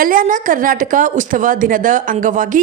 ಕಲ್ಯಾಣ ಕರ್ನಾಟಕ ಉತ್ಸವ ದಿನದ ಅಂಗವಾಗಿ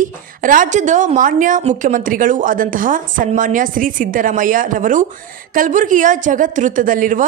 ರಾಜ್ಯದ ಮಾನ್ಯ ಮುಖ್ಯಮಂತ್ರಿಗಳು ಆದಂತಹ ಸನ್ಮಾನ್ಯ ಶ್ರೀ ಸಿದ್ದರಾಮಯ್ಯ ರವರು ಕಲಬುರಗಿಯ ಜಗತ್ ವೃತ್ತದಲ್ಲಿರುವ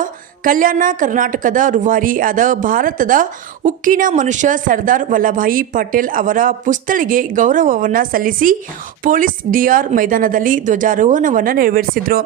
ಕಲ್ಯಾಣ ಕರ್ನಾಟಕದ ರೂವಾರಿಯಾದ ಭಾರತದ ಉಕ್ಕಿನ ಮನುಷ್ಯ ಸರ್ದಾರ್ ವಲ್ಲಭಾಯಿ ಪಟೇಲ್ ಅವರ ಪುತ್ಥಳಿಗೆ ಗೌರವವನ್ನು ಸಲ್ಲಿಸಿ ಪೊಲೀಸ್ ಡಿಆರ್ ಮೈದಾನದಲ್ಲಿ ಧ್ವಜಾರೋಹಣವನ್ನು ನೆರವೇರಿಸಿದರು.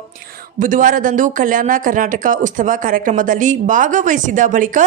ಬುಧವಾರದಂದು ಕಲ್ಯಾಣ ಕರ್ನಾಟಕ ಉತ್ಸವ ಕಾರ್ಯಕ್ರಮದಲ್ಲಿ ಭಾಗವಹಿಸಿದ ಬಳಿಕ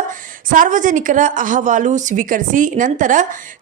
ಸಾರ್ವಜನಿಕರ ಅಹವಾಲು ಸ್ವೀಕರಿಸಿ ನಂತರ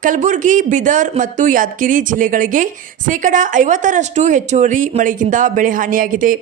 ಕಲಬುರಗಿ, ಬೀದರ್ ಮತ್ತು ಯಾದಗಿರಿ ಜಿಲ್ಲೆಗಳಿಗೆ ಶೇಕಡಾ 50ರಷ್ಟು ಹೆಚ್ಚುವರಿ ಮಳೆಯಿಂದ ಬೆಳೆ ಹಾನಿಯಾಗಿದೆ.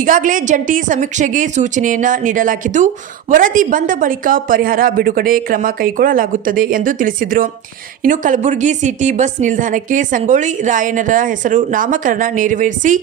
ಈಗಾಗಲೇ ಜಂಟಿ ಸಮೀಕ್ಷೆಗೆ ಸೂಚನೆಯನ್ನು ನೀಡಲಾಗಿದ್ದು ವರದಿ ಬಂದ ಬಳಿಕ ಪರಿಹಾರ ಬಿಡುಗಡೆ ಕ್ರಮ ಕೈಗೊಳ್ಳಲಾಗುತ್ತದೆ ಎಂದು ತಿಳಿಸಿದರು. ಇನ್ನು ಕಲಬುರಗಿ ಸಿಟಿ ಬಸ್ ನಿಲ್ದಾಣಕ್ಕೆ ಸಂಗೊಳ್ಳಿ ರಾಯಣ್ಣರ ಹೆಸರು ನಾಮಕರಣ ನೆರವೇರಿಸಿ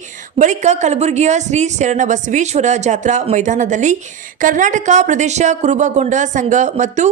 ಬಳಿಕ ಕಲಬುರಗಿಯ ಶ್ರೀ ಬಸವೇಶ್ವರ ಜಾತ್ರಾ ಮೈದಾನದಲ್ಲಿ ಕರ್ನಾಟಕ ಪ್ರದೇಶ ಕುರುಬಗೊಂಡ ಸಂಘ ಮತ್ತು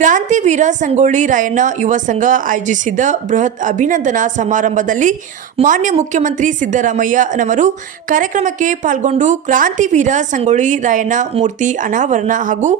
ಕ್ರಾಂತಿವೀರ ಸಂಗೊಳ್ಳಿ ರಾಯಣ್ಣ ಯುವ ಸಂಘ ಆಯೋಜಿಸಿದ್ದ ಬೃಹತ್ ಅಭಿನಂದನಾ ಸಮಾರಂಭದಲ್ಲಿ ಮಾನ್ಯ ಮುಖ್ಯಮಂತ್ರಿ ಸಿದ್ದರಾಮಯ್ಯನವರು ಕಾರ್ಯಕ್ರಮಕ್ಕೆ ಪಾಲ್ಗೊಂಡು ಕ್ರಾಂತಿವೀರ ಸಂಗೊಳ್ಳಿ ರಾಯಣ್ಣ ಮೂರ್ತಿ ಅನಾವರಣ ಹಾಗೂ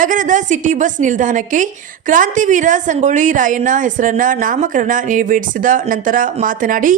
ನಗರದ ಸಿಟಿ ಬಸ್ ನಿಲ್ದಾಣಕ್ಕೆ ಕ್ರಾಂತಿವೀರ ಸಂಗೊಳ್ಳಿ ರಾಯಣ್ಣ ಹೆಸರನ್ನ ನಾಮಕರಣ ನೆರವೇರಿಸಿದ ನಂತರ ಮಾತನಾಡಿ,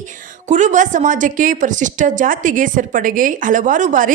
ಕುರುಬ ಸಮಾಜಕ್ಕೆ ಪರಿಶಿಷ್ಟ ಜಾತಿಗೆ ಸೇರ್ಪಡೆಗೆ ಹಲವಾರು ಬಾರಿ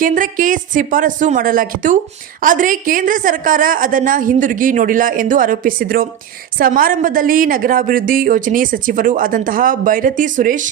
ಕೇಂದ್ರಕ್ಕೆ ಶಿಫಾರಸು ಮಾಡಲಾಗಿತ್ತು. ಆದರೆ ಕೇಂದ್ರ ಸರ್ಕಾರ ಅದನ್ನು ಹಿಂದಿರುಗಿ ನೋಡಿಲ್ಲ ಎಂದು ಆರೋಪಿಸಿದರು. ಸಮಾರಂಭದಲ್ಲಿ ನಗರಾಭಿವೃದ್ಧಿ ಯೋಜನೆ ಸಚಿವರು ಆದಂತಹ ಬೈರತಿ ಸುರೇಶ್,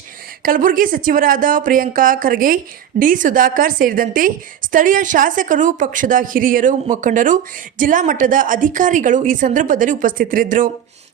ಕಲಬುರಗಿ ಸಚಿವರಾದ ಪ್ರಿಯಾಂಕಾ ಖರ್ಗೆ, ಡಿ ಸುಧಾಕರ್ ಸೇರಿದಂತೆ ಸ್ಥಳೀಯ ಶಾಸಕರು, ಪಕ್ಷದ ಹಿರಿಯರು, ಮುಖಂಡರು, ಜಿಲ್ಲಾ ಮಟ್ಟದ ಅಧಿಕಾರಿಗಳು ಈ ಸಂದರ್ಭದಲ್ಲಿ ಉಪಸ್ಥಿತರಿದ್ದರು.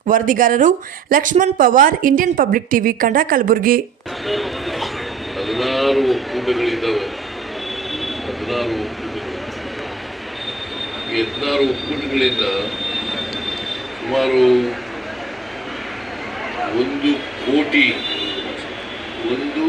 ವರದಿಗಾರರು Lakshman Pawar, Indian public TV, ಕಂಡ ಕಲಬುರಗಿ. 16 ಒಕ್ಕೂಟಗಳಿದ್ದಾವೆ. 16 ಒಕ್ಕೂಟಗಳಿಂದ ಸುಮಾರು 1 ಕೋಟಿ 1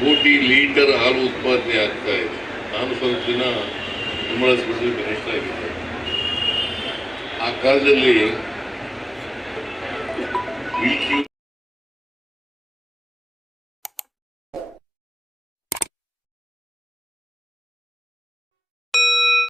ಕೋಟಿ ಲೀಟರ್ ಹಾಲು ಉತ್ಪಾದನೆ ಆಗ್ತಾ ಇದೆ. ನಾನು ಸ್ವಲ್ಪ ದಿನ ಕುಂಬಳ ಸ್ಪೆಷಲ್ ಮಿನಿಸ್ಟರ್ ಆಗಿದ್ದೆ. ಆ ಕಾಲದಲ್ಲಿ